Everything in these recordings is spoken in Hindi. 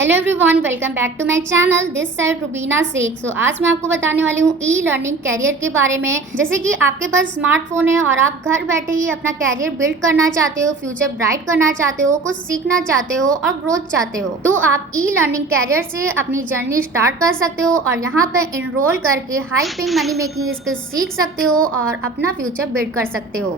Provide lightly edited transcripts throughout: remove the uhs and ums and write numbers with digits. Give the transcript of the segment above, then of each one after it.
Hello everyone, welcome back to my channel. This side Rubina Shaikh. So आज मैं आपको बताने वाली हूँ ई लर्निंग कैरियर के बारे में। जैसे कि आपके पास स्मार्टफोन है और आप घर बैठे ही अपना कैरियर बिल्ड करना चाहते हो, फ्यूचर ब्राइट करना चाहते हो, कुछ सीखना चाहते हो और ग्रोथ चाहते हो, तो आप ई लर्निंग कैरियर से अपनी जर्नी स्टार्ट कर सकते हो और यहाँ पे इनरोल करके high paying money making skills सीख सकते हो और अपना फ्यूचर बिल्ड कर सकते हो।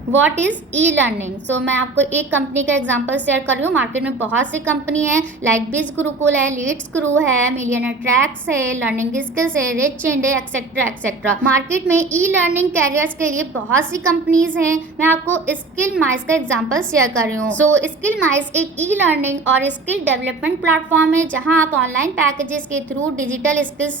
What is e learning? So मैं आपको एक कंपनी का एग्जांपल शेयर कर रही हूँ। मार्केट में बहुत सी कंपनी है, लाइक बिज गुरुकुल है, लीड्स गुरु है, मिलियनर ट्रैक्स है, लर्निंग स्किल्स है, रिच एंड है, एक्सेट्रा एक्सेट्रा। मार्केट में ई लर्निंग कैरियर्स के लिए बहुत सी कंपनीज हैं। मैं आपको स्किल माइज का एग्जांपल शेयर कर रही हूँ। सो स्किल माइज एक ई लर्निंग और स्किल डेवलपमेंट प्लेटफॉर्म है जहाँ आप ऑनलाइन पैकेजेस के थ्रू डिजिटल स्किल्स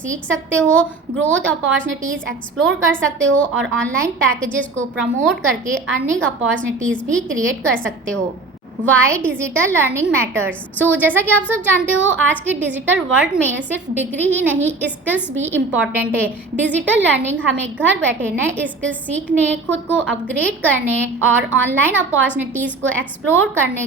सीख सकते हो, ग्रोथ अपॉर्चुनिटीज एक्सप्लोर कर सकते हो और ऑनलाइन पैकेजेस को प्रमोट करके अर्निंग अपॉर्चुनिटीज भी क्रिएट कर सकते हो। Why digital learning matters? So जैसा कि आप सब जानते हो, आज के डिजिटल वर्ल्ड में सिर्फ डिग्री ही नहीं, स्किल्स भी इम्पॉर्टेंट है। डिजिटल लर्निंग हमें घर बैठे नए स्किल्स सीखने, खुद को अपग्रेड करने और ऑनलाइन अपॉर्चुनिटीज को एक्सप्लोर करने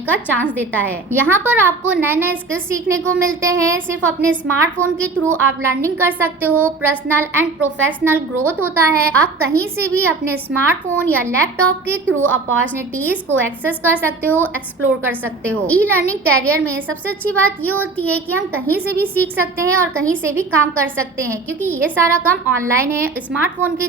का चांस देता है। यहाँ पर आपको नए नए स्किल्स सीखने को मिलते हैं। सिर्फ अपने स्मार्टफोन के थ्रू आप लर्निंग कर सकते हो। पर्सनल एंड प्रोफेशनल ग्रोथ होता है। आप कहीं से भी अपने स्मार्टफोन या लैपटॉप के थ्रू अपॉर्चुनिटीज को एक्सेस कर सकते हो, एक्सप्लोर कर सकते हो। ई लर्निंग कैरियर में सबसे अच्छी बात ये होती है कि हम कहीं से भी सीख सकते हैं और कहीं से भी काम कर सकते हैं, क्योंकि ये सारा काम ऑनलाइन है, स्मार्टफोन के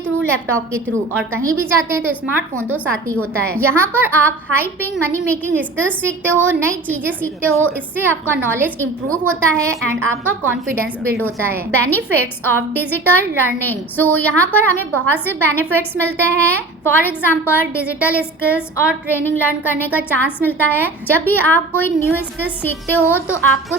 थ्रू, लैपटॉप के थ्रू, और कहीं भी जाते हैं तो स्मार्टफोन तो साथ ही होता है। यहाँ पर आप high paying money making skills सीखते हो, नई चीजें सीखते हो। इससे आपका नॉलेज इंप्रूव होता है एंड आपका कॉन्फिडेंस बिल्ड होता है। Benefits of digital learning? So यहाँ पर हमें बहुत से बेनिफिट्स मिलते हैं। फॉर एग्जाम्पल, डिजिटल स्किल्स और ट्रेनिंग लर्न करने का चांस मिलता है। जब भी आप कोई न्यू स्किल्स सीखते हो तो आपको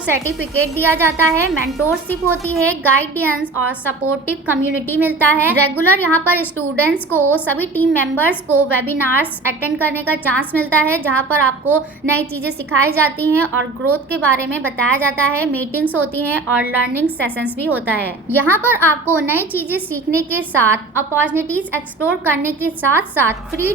सर्टिफिकेट दिया जाता है, मेंटोरशिप होती है, गाइडेंस और सपोर्टिव कम्युनिटी मिलता है। रेगुलर यहाँ पर स्टूडेंट्स को, सभी टीम मेंबर्स को वेबिनार्स अटेंड करने का चांस मिलता है, जहाँ पर आपको नई चीजें सिखाई जाती हैं और ग्रोथ के बारे में बताया जाता है। मीटिंग्स होती हैं और लर्निंग सेशंस भी होता है। यहाँ पर आपको नई चीजें सीखने के साथ अपॉर्चुनिटीज एक्सप्लोर करने के साथ साथ फ्री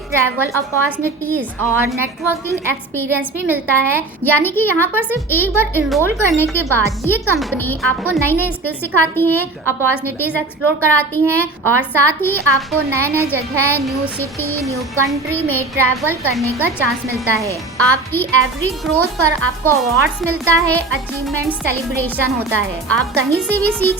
ट्रैवल अपॉर्चुनिटीज और नेटवर्किंग एक्सपीरियंस भी मिलता है। यानी कि यहाँ पर सिर्फ एक बार इनरोल करने के बाद ये कंपनी आपको नई नई स्किल्स सिखाती हैं, अपॉर्चुनिटीज एक्सप्लोर कराती हैं और साथ ही आपको नए नए जगह, न्यू सिटी, न्यू कंट्री में ट्रैवल करने का चांस मिलता है। आपकी एवरी ग्रोथ पर आपको अवार्ड्स मिलता है, अचीवमेंट सेलिब्रेशन होता है। आप कहीं से भी सीख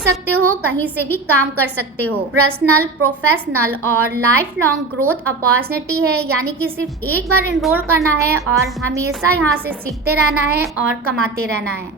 सकते हो, कहीं से भी काम कर सकते हो। पर्सनल, प्रोफेशनल और लाइफ लॉन्ग ग्रोथ अपॉर्चुनिटी है, यानी कि सिर्फ एक बार इनरोल करना है और हमेशा यहाँ से सीखते रहना है और कमाते रहना है।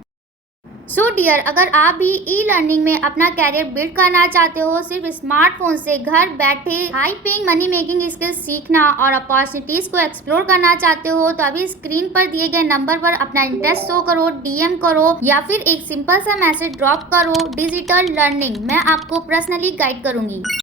सो डियर, अगर आप भी ई लर्निंग में अपना कैरियर बिल्ड करना चाहते हो, सिर्फ स्मार्टफोन से घर बैठे high paying money making skills सीखना और अपॉर्चुनिटीज को एक्सप्लोर करना चाहते हो, तो अभी स्क्रीन पर दिए गए नंबर पर अपना इंटरेस्ट शो करो, डीएम करो या फिर एक सिंपल सा मैसेज ड्रॉप करो। डिजिटल लर्निंग मैं आपको पर्सनली गाइड करूंगी।